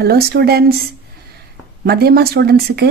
Hello students, மத்தியமா ஸ்டூடெண்ட்ஸுக்கு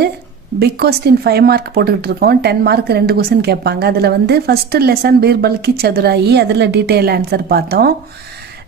big question 5 mark போட்டுக்கிட்டு இருக்கோம். 10 மார்க் 2 கொஸ்டின் கேட்பாங்க. அதில் வந்து ஃபர்ஸ்ட் லெசன் பீர்பல் கி சதுராயி, அதில் டீட்டெயில் ஆன்சர் பார்த்தோம்.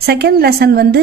செகண்ட் லெசன் வந்து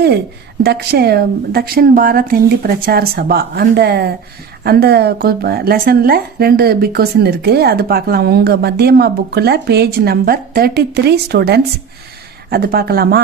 தக்ஷின் பாரத் ஹிந்தி பிரச்சார் சபா, அந்த லெசனில் 2 பிக் கொஸ்டின் இருக்குது. அது பார்க்கலாம். உங்கள் மத்தியமா புக்கில் பேஜ் நம்பர் 33 ஸ்டூடெண்ட்ஸ். அது பார்க்கலாமா?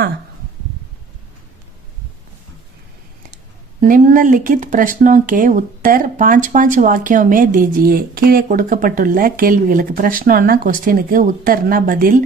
निम्नलिखित प्रश्नों के उत्तर 5 वाक्यों में दीजिए. கீழே கொடுக்கப்பட்டுள்ள கேள்விகளுக்கு பிரஷ்னம்னா கொஸ்டினுக்கு, உத்தர்னா பதில்,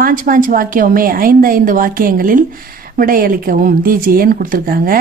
5 வாக்கியமே 5 வாக்கியங்களில் விடையளிக்கவும். दीजिएன்னு கொடுத்துருக்காங்க.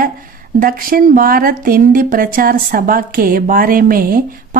दक्षिण भारत हिंदी प्रचार सभा के बारे में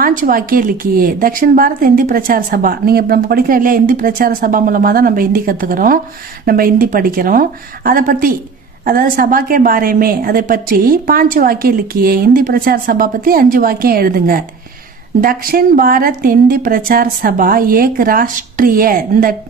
5 वाक्य लिखिए. दक्षिण भारत हिंदी प्रचार सभा, நீங்க நம்ம படிக்கிறோம் இல்லையா, ஹிந்தி பிரச்சார சபா மூலமா தான் நம்ம ஹிந்தி கத்துக்கிறோம், நம்ம ஹிந்தி படிக்கிறோம். அதை பத்தி, அதாவது சபா கே பாரேமே, அதை பற்றி 5 வாக்கியம் லிக்கியே. இந்தி பிரச்சார சபா பத்தி 5 வாக்கியம் எழுதுங்க. தக்ஷின் பாரத் இந்தி பிரச்சார சபா ஏக் ராஷ்டிரிய,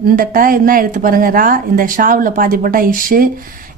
இந்த ட என்ன எடுத்து பாருங்க, ரா, இந்த ஷாவில் பாதி போட்டா இஷு,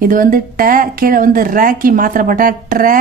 இது வந்து ட, கீழே வந்து ரேக்கி மாத்திரை போட்டா ட்ர,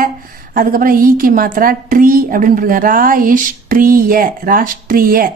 அதுக்கப்புறம் ஈக்கி மாத்திரா ட்ரீ அப்படின்னு போடுங்க. ரா இஷ் ட்ரீய, ராஷ்டிரிய.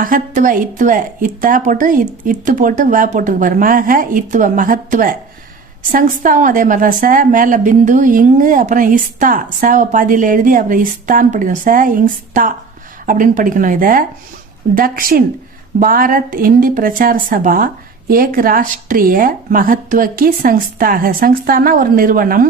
மகத்துவ, இத்துவ, இத்தா போட்டு இத்து போட்டு வ போட்டு பாரு, மக இத்துவ, மகத்துவ. சங்ஸ்தாவும் அதே மாதிரி தான். ச மேல பிந்து, இங்கு, அப்புறம் இஸ்தா, சவ பாதியில் எழுதி அப்புறம் இஸ்தான்னு படிக்கணும். ச இங்ஸ்தா அப்படின்னு படிக்கணும். இதை தக்ஷின் பாரத் இந்தி பிரச்சார சபா ஏக் ராஷ்டிரிய மகத்துவ கி சங்ஸ்தாக. சங்ஸ்தானா ஒரு நிறுவனம்,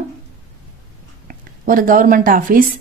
ஒரு கவர்மெண்ட் ஆஃபீஸ்.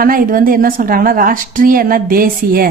ஆனால் இது வந்து என்ன சொல்றாங்கன்னா, ராஷ்டிரியன்னா தேசிய,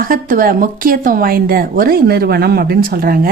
மகத்துவ முக்கியத்துவம் வாய்ந்த ஒரு நிறுவனம் அப்படின்னு சொல்றாங்க.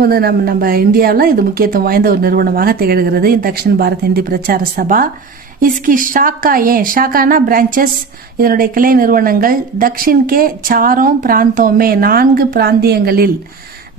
வந்து நம்ம இந்தியாவில் இது முக்கியத்துவம் வாய்ந்த ஒரு நிறுவனமாக திகழ்கிறது தக்ஷின் பாரத் ஹிந்தி பிரச்சார சபா. இஸ்கி ஷாக்கா, ஏன் ஷாக்கானா பிரான்ச்சஸ், இதனுடைய கிளை நிறுவனங்கள் தக்ஷின் கே சாரோம் பிராந்தோமே, 4 பிராந்தியங்களில்,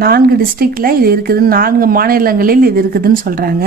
4 டிஸ்ட்ரிக்ட்ல இது இருக்குதுன்னு, 4 மாநிலங்களில் இது இருக்குதுன்னு சொல்றாங்க.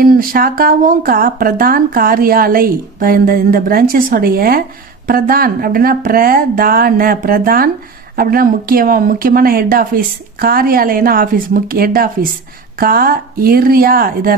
இன் ஷாக்காவோं का प्रधान कार्यालय, இந்த பிரான்ச்சஸோடைய பிரதான் அப்படின்னா பிரதான, பிரதான் அப்படின்னா முக்கியமான ஹெட் ஆஃபீஸ், காரியாலயனா ஆஃபீஸ், ஹெட் ஆஃபீஸ். கா இர்யா, இதை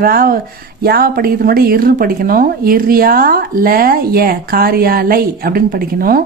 யாவை படிக்கிறது முன்னாடி இரு படிக்கணும். இர்யா ல ய, காரியாலை அப்படின்னு படிக்கணும்.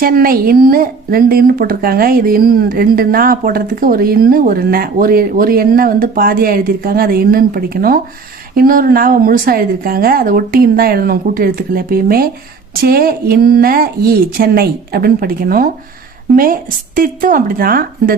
சென்னை, இன்னு 2 இன்னு போட்டிருக்காங்க. இது 2 நா போடுறதுக்கு ஒரு இன்னு ஒரு ந, ஒரு எண்ணெய் வந்து பாதியா எழுதியிருக்காங்க, அதை இன்னுன்னு படிக்கணும். இன்னொரு நாவை முழுசா எழுதியிருக்காங்க, அதை ஒட்டின்னு தான் எழுதணும், கூட்டு எழுத்துக்கள் எப்பயுமே. சே இன்ன இ, சென்னை அப்படின்னு படிக்கணும். மே ஸ்தித்தும் அப்படிதான். இந்த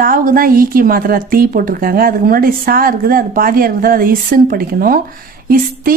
தாவுக்கு தான் ஈக்கி மாத்திரா தீ போட்டிருக்காங்க. அதுக்கு முன்னாடி சா இருக்குது, அது பாதியா இருக்கிறதா அதை இஸ்ன்னு படிக்கணும். இஸ்தி